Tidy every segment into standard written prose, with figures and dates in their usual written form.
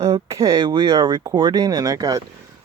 Okay, we are recording, and I got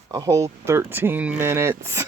a whole 13 minutes.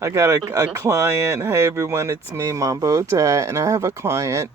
I got a client. Hey, everyone, it's me, Mambo, Odette, and I have a client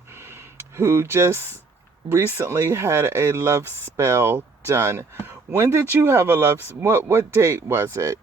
who just recently had a love spell done. When did you have a what date was it?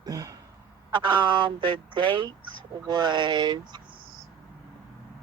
The date was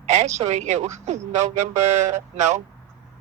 actually it was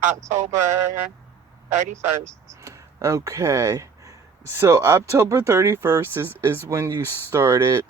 October 31st. Okay. So October 31st is when you started.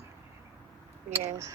Yes.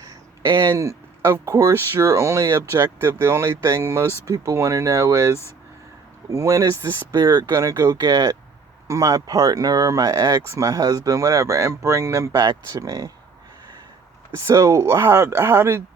And of course, your only objective, the only thing most people want to know is, when is the spirit going to go get my partner or my ex, my husband, whatever, and bring them back to me? So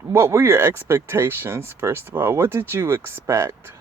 what were your expectations, first of all? What did you expect?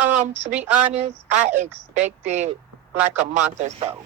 To be honest, I expected like a month or so.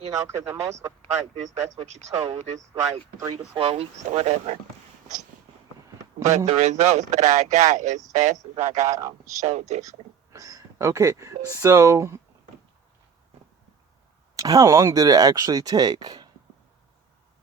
Because in most work like this, that's what you're told. It's like 3 to 4 weeks or whatever. But Hmm. the results that I got, as fast as I got them, showed different. Okay, so how long did it actually take?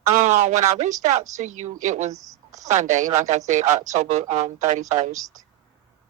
When I reached out to you, it was Sunday, like I said, October 31st.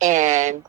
And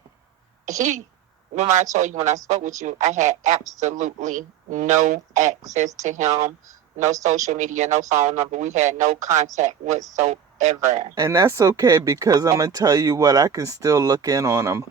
he, remember I told you when I spoke with you, I had absolutely no access to him, no social media, no phone number. We had no contact whatsoever. And that's okay, because I'm going to tell you what, I can still look in on them.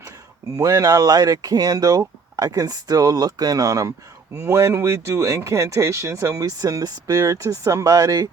When I light a candle, I can still look in on them. When we do incantations and we send the spirit to somebody,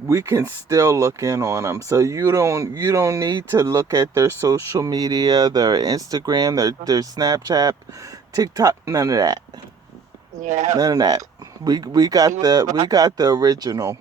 we can still look in on them. So you don't need to look at their social media, their Instagram, their Snapchat, TikTok, none of that. Yeah. None of that. We He got was the original.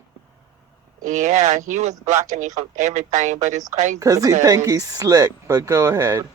yeah, he was blocking me from everything, but it's crazy Cause he think because he's slick, but go ahead.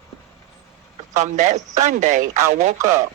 from that Sunday, I woke up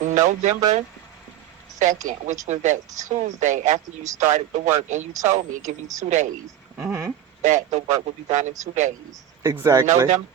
November 2nd, which was that Tuesday after you started the work, and you told me give you 2 days Hmm. that the work would be done in 2 days. Exactly. November,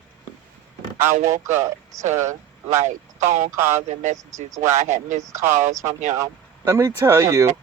I woke up to like phone calls and messages where I had missed calls from him. Let me tell Him, you.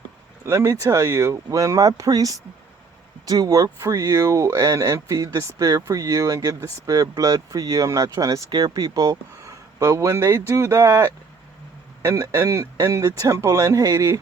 Let me tell you. When my priests do work for you and feed the spirit for you and give the spirit blood for you, I'm not trying to scare people, but when they do that in the temple in Haiti,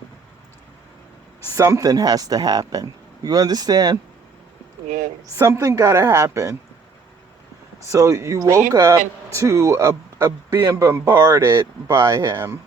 something has to happen. You understand? yes. Something gotta happen. So you So woke up to a being bombarded by him.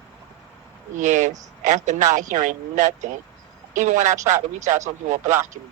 yes, after not hearing nothing, even when I tried to reach out to him, he was blocking me.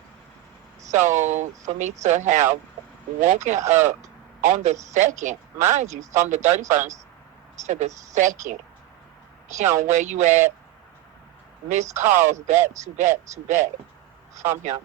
So for me to have woken up on the second, mind you, from the 31st to the second, him where you at, missed calls back to back to back from him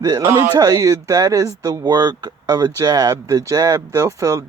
Let me all tell day. you, that is the work of a jab. The jab, they'll feel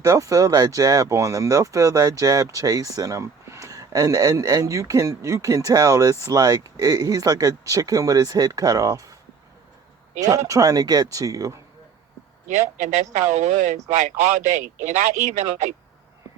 that jab on them. They'll feel that jab chasing them, and you can tell it's like he's like a chicken with his head cut off, Yep, trying to get to you. yep, and that's how it was like all day. And I even like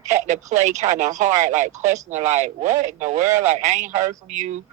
had to play kind of hard, like questioning, like what in the world? Like I ain't heard from you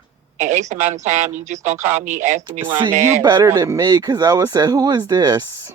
in X amount of time. You just gonna call me asking me where See, I'm you at? better than me, because I would say, who is this?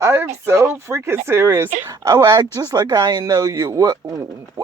I am so freaking serious. I would act just like I ain't know you. What?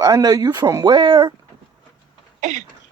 I know you from where?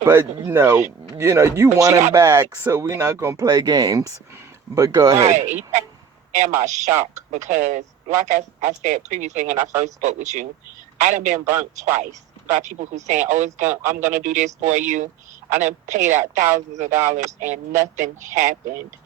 But no, you But want you him got back, so we're not gonna play games. But go ahead. right. You understand my shock because, like I said previously when I first spoke with you, I done been burnt twice by people who saying, "Oh, I'm gonna do this for you." I done paid out thousands of dollars and nothing happened.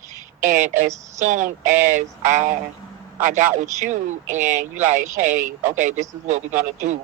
And as soon as I got with you and you like, "Hey, okay, this is what we're gonna do.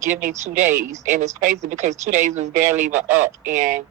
Give me 2 days." And it's crazy because 2 days was barely even up, and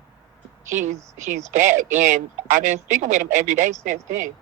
he's back, and I've been speaking with him every day since then.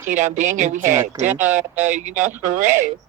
He done been here. We had Exactly. dinner, the rest.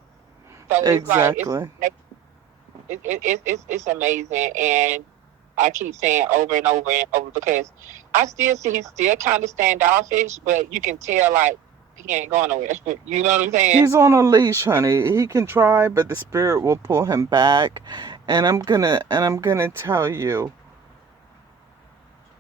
So it's like Exactly. it's amazing, and I keep saying over and over and over because I still see he's still kind of standoffish, but you can tell like he ain't going nowhere. You know what I'm saying? He's on a leash, honey. He can try, but the spirit will pull him back. And I'm gonna tell you,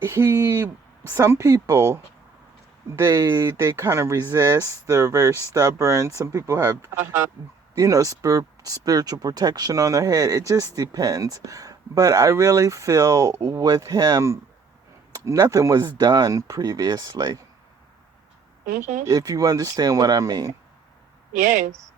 he some people they kind of resist. They're very stubborn. Some people have, Uh-huh. spiritual protection on their head. It just depends. But I really feel with him, nothing was done previously. Mhm. If you understand what I mean. Yes.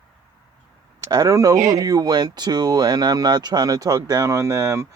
I don't know who Yes. you went to, and I'm not trying to talk down on them,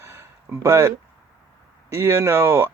but Mhm. you know,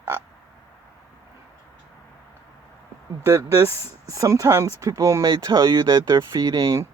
that this sometimes people may tell you that they're feeding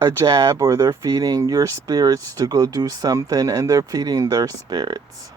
a jab or they're feeding your spirits to go do something, and they're feeding their spirits,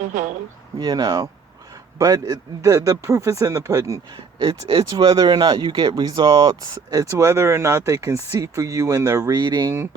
Mhm. you know. But the proof is in the pudding. It's whether or not you get results. It's whether or not they can see for you in their reading.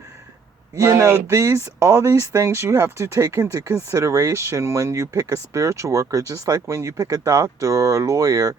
Right. These all these things you have to take into consideration when you pick a spiritual worker, just like when you pick a doctor or a lawyer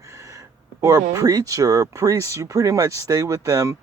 or a Mhm. preacher or a priest. You pretty much stay with them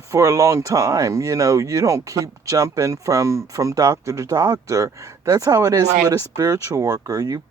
for a long time. You don't keep jumping from doctor to doctor. That's how it is with Right. a spiritual worker. You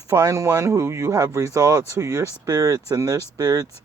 find one who you have results, who your spirits and their spirits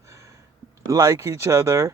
like each other,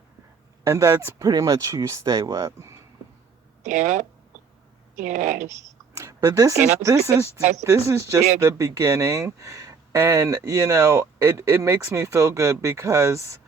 and that's pretty much who you stay with. Yeah. Yes. But this And is I'm this still is that's this is still just the beginning, and it makes me feel good because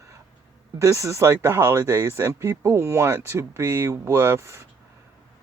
this is like the holidays, and people want to be with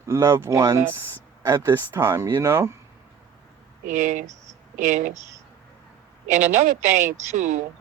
loved the love. ones at this time. Yes. Yes. And another thing too,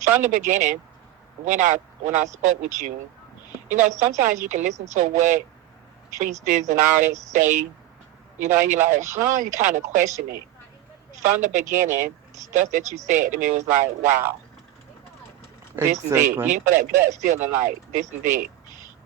from the beginning, when I spoke with you, sometimes you can listen to what priestess and all that say. You're like, huh? You kind of question it. From the beginning, stuff that you said to me was like, wow, this is it. Exactly. That gut feeling like this is it.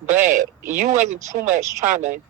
But you wasn't too much trying to.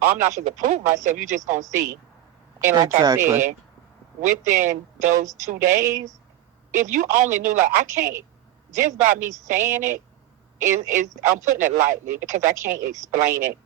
I'm not going to prove myself. You just gonna see. And like I Exactly. said, within those 2 days, if you only knew, like I can't, just by me saying it is I'm putting it lightly because I can't explain it.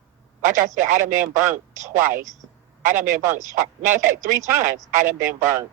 Like I said, I done been burnt twice. I done been burnt twice. Matter of fact, 3 times I done been burnt.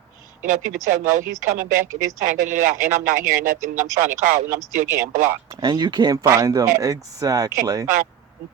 People tell me, oh, he's coming back at this time, da, da, da, and I'm not hearing nothing, and I'm trying to call, and I'm still getting blocked. And you can't I find them. can't Exactly. find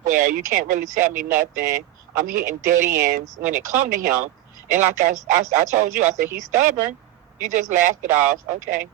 where you can't really tell me nothing. I'm hitting dead ends when it come to him. And like I told you, I said, he's stubborn. You just laughed it off. Okay.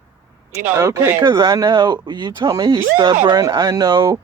Okay, But because I know you told me he's stubborn. yeah. I know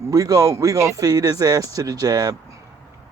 we gonna And feed his ass to the jab.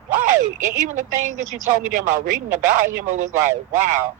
right. And even the things that you told me during my reading about him, it was like, wow,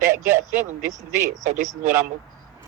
that gut feeling, this is it. So this is what I'm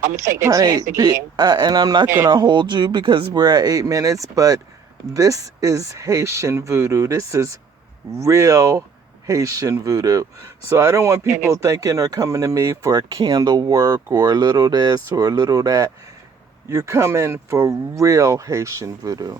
gonna take that Honey, chance again. and I'm not And gonna hold you because we're at 8 minutes, but this is Haitian voodoo. This is real Haitian voodoo. So I don't want and people it's thinking or coming to me for a candle work or a little this or a little that. You're coming for real Haitian voodoo.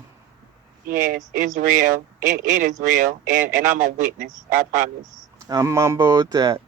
yes, it's real. It is real. And I'm a witness, I promise. I'm Mambo Odette.